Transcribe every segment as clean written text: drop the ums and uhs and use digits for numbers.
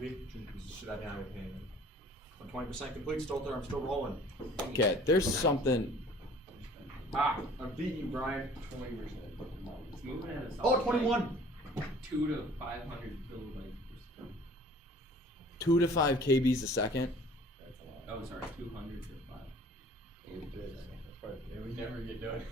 maybe? Should I be on paying? I'm 20% complete, still there, I'm still rolling. Okay, there's something. Ah, I beat you, Brian. 20%. It's moving at a Oh, solid 21! 2 to 500 kilobytes per second. 2 to 5 kbs a second. That's a lot. Oh, sorry, 200 to 5. It would never get done.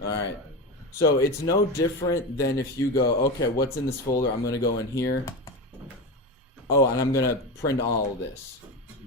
Alright. So it's no different than if you go, okay, what's in this folder? I'm going to go in here. Oh, and I'm going to print all of this.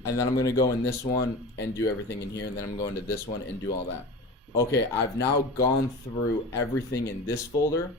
And then I'm going to go in this one and do everything in here. And then I'm going to this one and do all that. Okay, I've now gone through everything in this folder.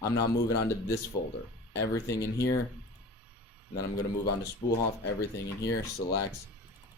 I'm now moving on to this folder. Everything in here. And then I'm going to move on to Spoolhoff. Everything in here. Selects.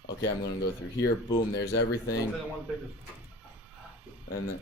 Okay, I'm going to go through here. Boom, there's everything. And then...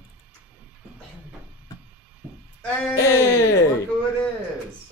Hey! Look who it is!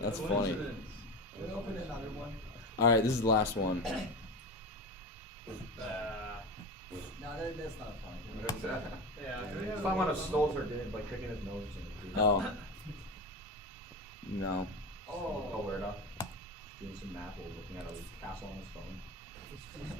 That's funny. Can we open another one? Alright, this is the last one. No, that's not fun. Yeah. If I want to Stolzer did it by kicking his nose in. Oh. No. Oh, weird enough. Doing some map while looking at a castle on his phone.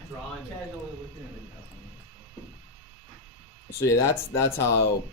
Drawing. Casually looking at it. So yeah, that's how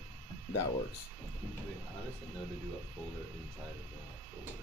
that works. Wait, how does it know to do a folder inside of the folder?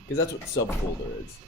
Because that's what subfolder is.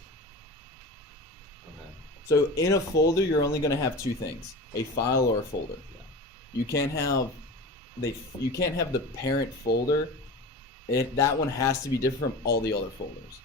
Okay. So in a folder, you're only going to have two things: a file or a folder. Yeah. You can't have you can't have the parent folder. That one has to be different from all the other folders.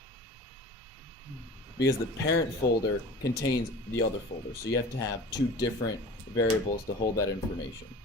Because the parent folder contains the other folder, so you have to have two different variables to hold that information.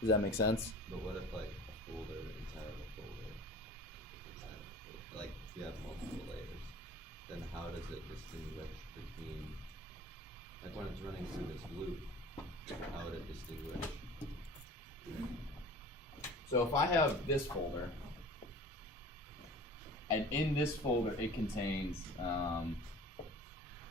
Does that make sense? But what if like a folder inside of a folder? Inside of a folder? Like you have multiple layers, then how does it distinguish between, like when it's running through this loop, how would it distinguish? So if I have this folder, and in this folder it contains, so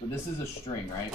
this is a string, right?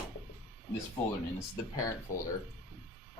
This folder, and this is the parent folder.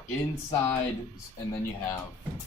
Inside, and then you have 27%.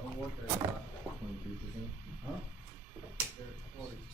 Don't work very hard. 23%.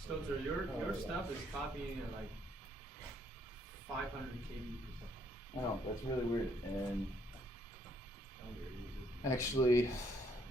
Stelter, your stuff is copying at like 500 KB per second. I know, that's really weird. And actually,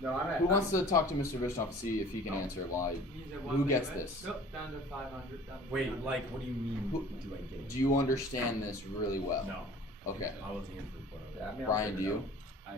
No, who wants to talk to Mr. Vishnoff to see if he can answer why? He's at 1 Who gets megabyte. this? Nope, down to 500. Down to Wait, 500. like, what do you mean? Who- Do I get it? Do you understand this really well? No. Okay. I wasn't here for what Yeah, I mean, Brian, do you? I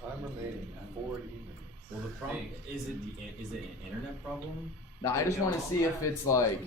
Time remaining 40 minutes. Well, the problem is it an internet problem? No, I just want to see if it's like,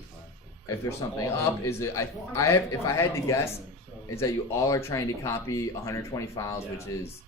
if there's something up. Is it? If I had to guess, is that you all are trying to copy 120 files, which is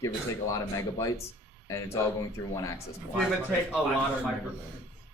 give or take a lot of megabytes, and it's all going through one access point. Give or take a lot of 500 megabytes.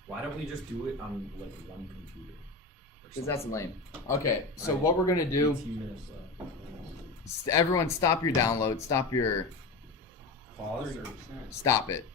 Why don't we just do it on like one computer? Because that's lame. Okay, so what we're gonna do? 18 minutes left. Everyone, stop your download. Stop your. Pause or Stop it.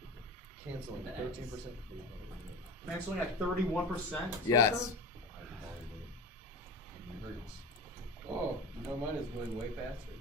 Canceling 13%. canceling at 31%? Yes. Oh, no, mine is going way faster.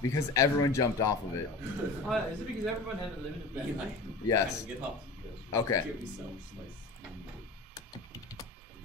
Because everyone jumped off of it. Is it because everyone had a limited bandwidth? Yes. Get off. Okay. Give me some slice.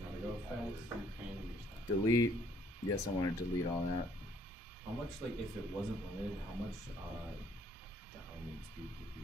Gotta go fast. Delete. Yes, I want to delete all that. How much, like, if it wasn't limited, how much download speed would you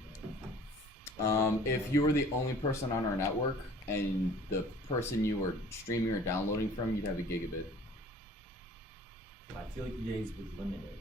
have? If you were the only person on our network and the person you were streaming or downloading from, you'd have a gigabit. I feel like you guys would limit it.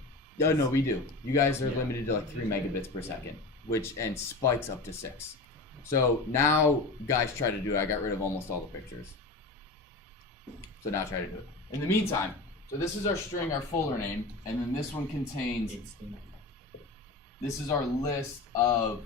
No, we do. You guys are limited to like 3 megabits per second, and spikes up to 6. So now, guys, try to do it. I got rid of almost all the pictures. So now try to do it. In the meantime, so this is our string, our folder name, and then this one contains. This is our list of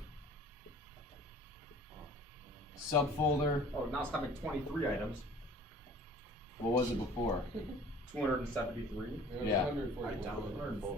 subfolder. Oh, now it's having 23 items. What was it before? 273. Yeah. 144.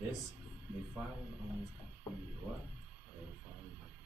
This, they filed on this computer. What?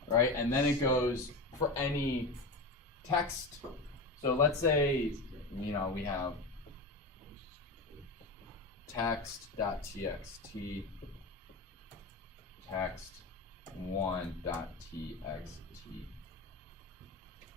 Right, and then it goes for any text. So let's say, we have text.txt, text1.txt.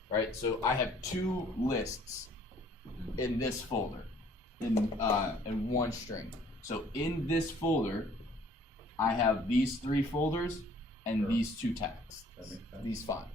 Right, so I have two lists in this folder, in one string. So in this folder, I have these three folders and Sure. these two texts, That makes sense. these files.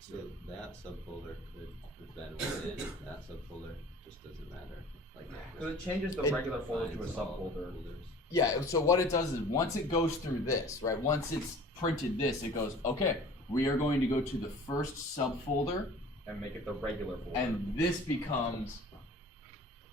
So that subfolder could have been within that subfolder, just doesn't matter. Like So it changes the It regular folder to a defines all the subfolder. folders. Yeah, so what it does is once it goes through this, right, once it's printed this, it goes, okay, we are going to go to the first subfolder, And make it the regular folder. and this becomes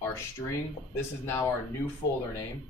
our string. This is now our new folder name.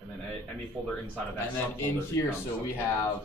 And then any folder inside of that And then subfolder in here, becomes so we subfolder. have,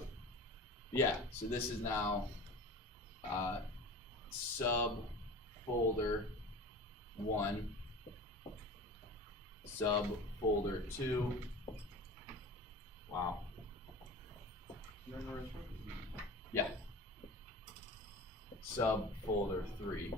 yeah, so this is now subfolder 1, subfolder 2. Wow. Yeah. Subfolder 3,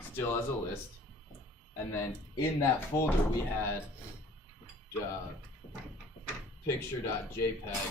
still as a list. And then in that folder we had picture.jpg,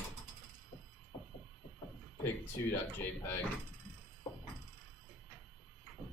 pic2.jpg.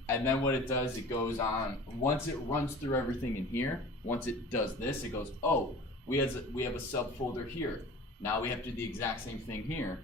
And then what it does, it goes on, once it runs through everything in here, once it does this, it goes, oh, we have a subfolder here. Now we have to do the exact same thing here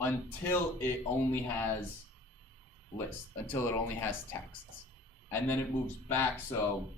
until it only has lists, until it only has texts. And then it moves back, so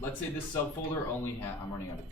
let's say this subfolder only has, I'm running out of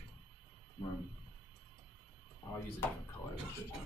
room. I'll use a different color.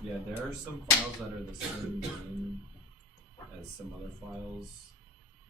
Yeah, there are some files that are the same name as some other files.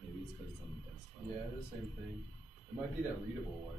Maybe it's because it's on the desktop. Yeah, the same thing. It might be that readable one.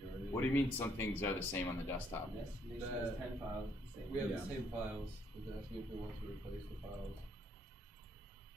You know What do you mean some things are the same on the desktop? Yes, make sure The- it's 10 files, the same. We have Yeah. the same files. It's asking if we want to replace the files.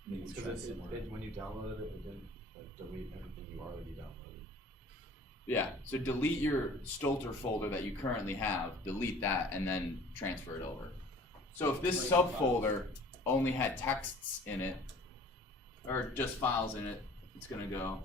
Maybe It's try because somewhere. when you downloaded it, it didn't delete everything you already downloaded. Yeah, so delete your Stolter folder that you currently have, delete that, and then transfer it over. So if this subfolder only had texts in it, or just files in it, it's gonna go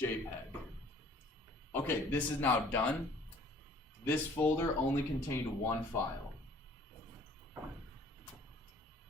pig43.jpg. Okay, this is now done. This folder only contained one file.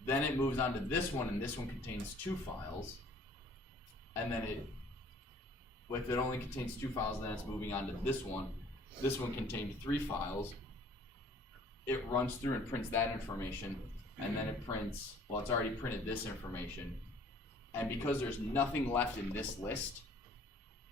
Then it moves on to this one, and this one contains two files. And then if it only contains two files, then it's moving on to this one. This one contained three files. It runs through and prints that information, and then it prints, well, it's already printed this information. And because there's nothing left in this list,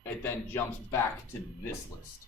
it then jumps back to this list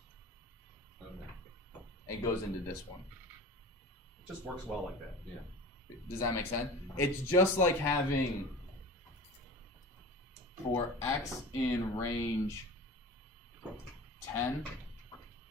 Okay. and goes into this one. It just works well like that. Yeah. Does that make sense? It's just like having for x in range 10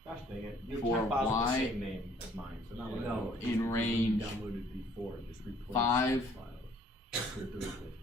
Gosh dang it. Your For 10 files with Y- the same name as mine, so not like No, that. in range Downloaded before, just replace 5 files. With the replace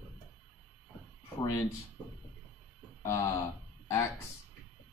button. print x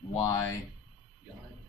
y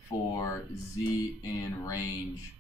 for z in range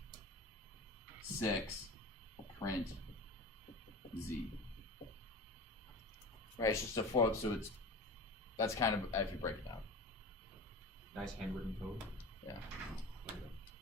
6 print z. Right, it's just a for, so that's kind of if you break it down. Nice handwritten code. Yeah.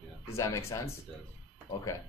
Yeah. Does that make sense? It does. Okay.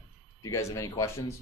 Do you guys have any questions?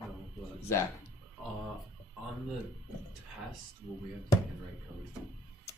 No, but, Zach. on the test, will we have to handwrite code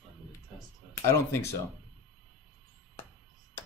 on the test? I don't think so.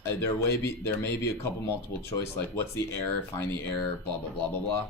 There may be a couple multiple choice, like what's the error, find the error, blah blah blah blah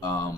blah.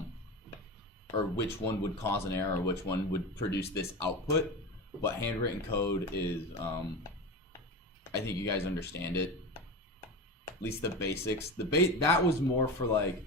Or which one would cause an error, or which one would produce this output. But handwritten code is, I think you guys understand it. At least the basics. That was more for like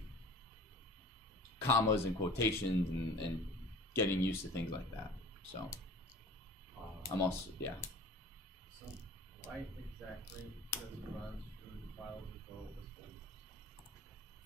commas and quotations and getting used to things like that. So I'm also, yeah. So why exactly does it run through the files as well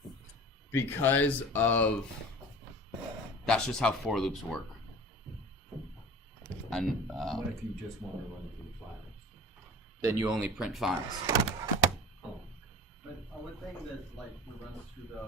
as Because of that's just how for loops work. And What if you just want to run it through the files? then you only print files. But I would think that like it runs through the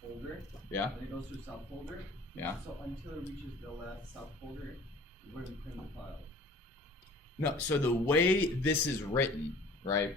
folder, Yeah. then it goes through subfolder. Yeah. So until it reaches the last subfolder, We're gonna print the file. No, so the way this is written, right?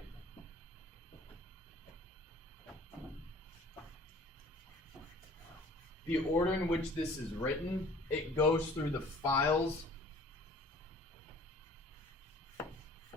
The order in which this is written, it goes through the files.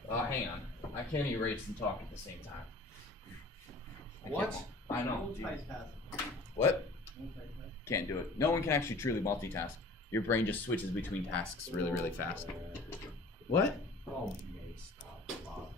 Hang on. I can't erase and talk at the same time. What? I know. Multitask. What? Multitask. Can't do it. No one can actually truly multitask. Your brain just switches between tasks really, really fast. What? Oh, man, stop, Bob.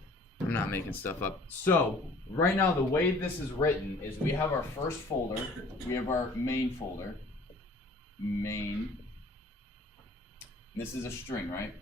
I'm not making stuff up. So, right now, the way this is written is we have our first folder. We have our main folder. Main. This is a string, right?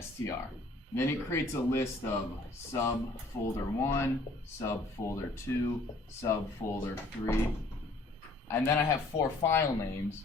str. Then it creates a list of subfolder 1, subfolder 2, subfolder 3. And then I have 4 file names.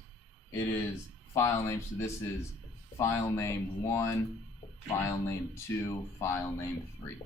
It is file name, so this is file name 1, file name 2, file name 3.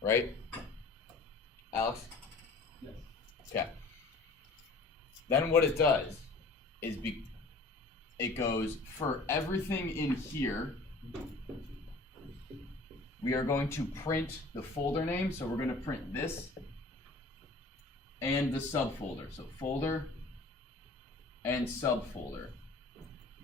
Right? Alex? Yes. Okay. Then what it does is it goes for everything in here. We are going to print the folder name, so we're going to print this and the subfolder. So folder and subfolder,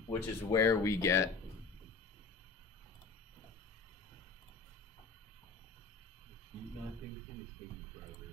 which is where we get Nothing can take forever.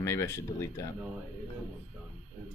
maybe I should delete that. No, it's almost done. It's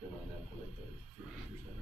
been on that for like 3 years now.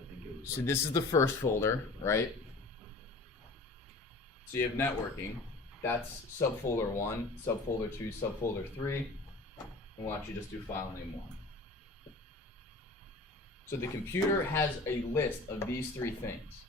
I think it was. So this is the first folder, right? So you have networking. That's subfolder 1, subfolder 2, subfolder 3. And why don't you just do file name 1? So the computer has a list of these 3 things.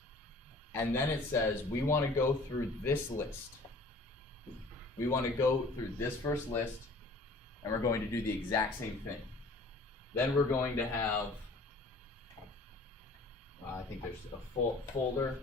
And then it says, we want to go through this list. We want to go through this first list, and we're going to do the exact same thing. Then we're going to have, I think there's a folder.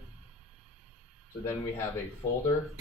So then we have a folder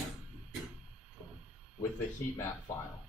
with the heat map file.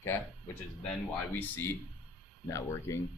Okay, which is then why we see networking.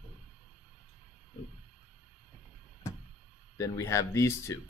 Then we have these 2.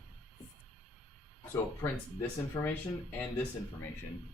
So it prints this information and this information,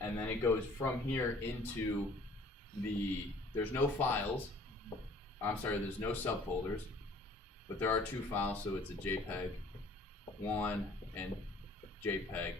and then it goes from here into there's no files, there's no subfolders, but there are 2 files, so it's a JPEG 1 and JPEG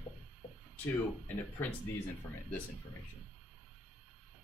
2, and it prints this information.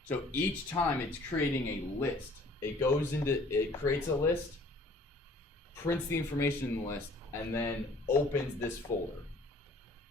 So each time it's creating a list, it creates a list, prints the information in the list, and then opens this folder.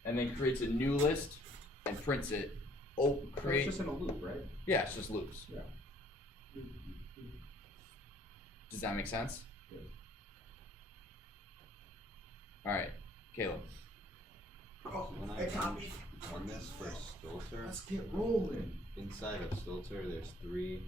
And then creates a new list and prints it. It's just in a loop, right? Yeah, it's just loops. Yeah. Does that make sense? Yeah. Alright, Caleb. So when I run this for Stulter, Let's get rolling. inside of Stulter there's 3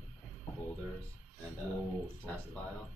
folders and a test file,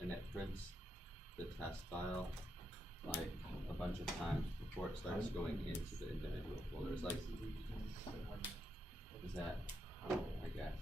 and it prints the test file like a bunch of times before it starts going into the individual folders. Like, is that, I guess,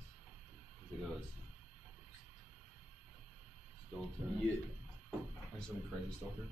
'cause it goes Stulter. Yeah, I something crazy stalker.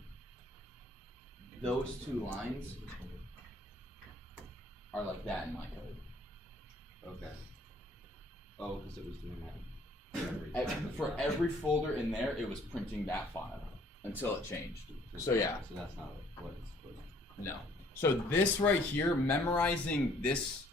those 2 lines are like that in my code. Okay. Oh, because it was doing that For every folder in there, it was printing that file until it changed. So yeah. So that's not what it's supposed to. No. So this right here, memorizing this,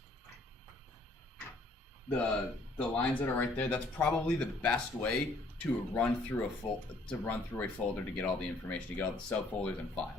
the lines that are right there, that's probably the best way to run through a folder to get all the information, to get all the subfolders and files.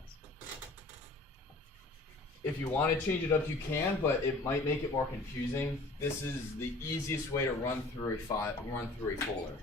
If you want to change it up, you can, but it might make it more confusing. This is the easiest way to run through a folder.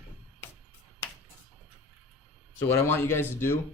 So what I want you guys to do,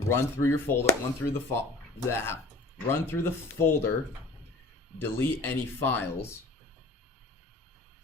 run through your folder, run through the folder, delete any files.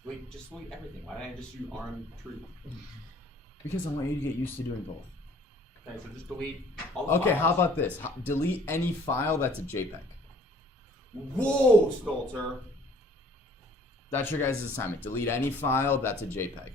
Wait, just delete everything. Why didn't I just use arm tree? Because I want you to get used to doing both. Okay, so just delete all the Okay, files. how about this? Delete any file that's a JPEG. Whoa, Stulter. That's your guys' assignment. Delete any file that's a JPEG.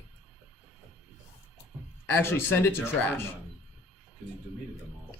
Actually, send it to There are trash. none, Cause you deleted them all.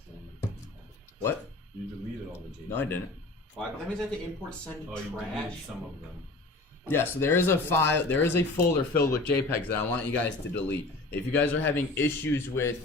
What? You deleted all the JPEGs. No, I didn't. That means I have to import send Oh, you deleted trash. some of them. Yeah, so there is a file, there is a folder filled with JPEGs that I want you guys to delete. If you guys are having issues with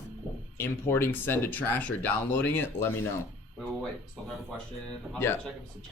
importing send to trash or downloading it, let me know. Wait. Still have a question. How Yeah. do I check if it's a JPEG?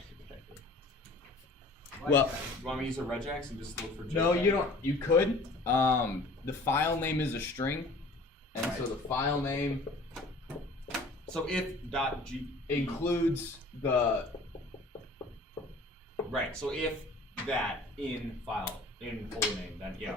Well, You want me to use a regex and just look for JPEG? no, you don't. You could. The file name is a string, and so the file name So if .g includes the. right. So if that in file in folder name, then yeah.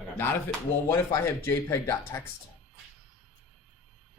I got Not if it. Well, what if I have JPEG.text?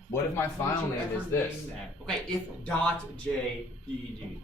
What if my file name is this? Okay, if .jpg.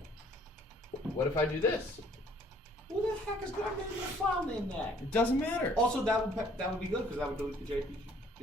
What if I do this? Who the heck is gonna name their file name that? It doesn't matter. Also, that would be good because that would delete the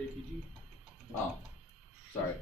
JPG. Oh, sorry.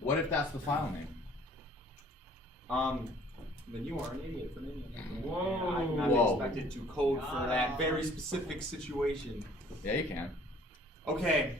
What if that's the file name? Then you are an idiot for naming it. Whoa. I'm not Whoa. expected to code for that very specific situation. Yeah, you can. Okay.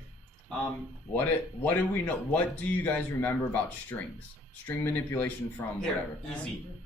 What do we know? What do you guys remember about strings? String manipulation from Here, whatever.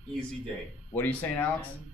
easy day. What are you saying, Alex? And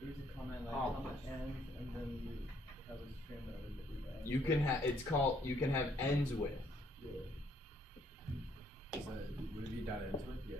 there's a comment like Oh. comma and then you have a string that is end. You can have. It's called. You can have ends with. Is that, would it be dot ends with? Yeah.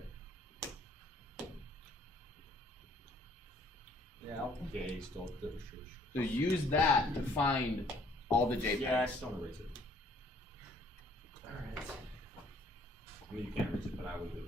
Yeah. Okay, still So use that to find all the JPEGs. Yeah, I just don't erase it. Alright. I mean, you can't erase it, but I would do.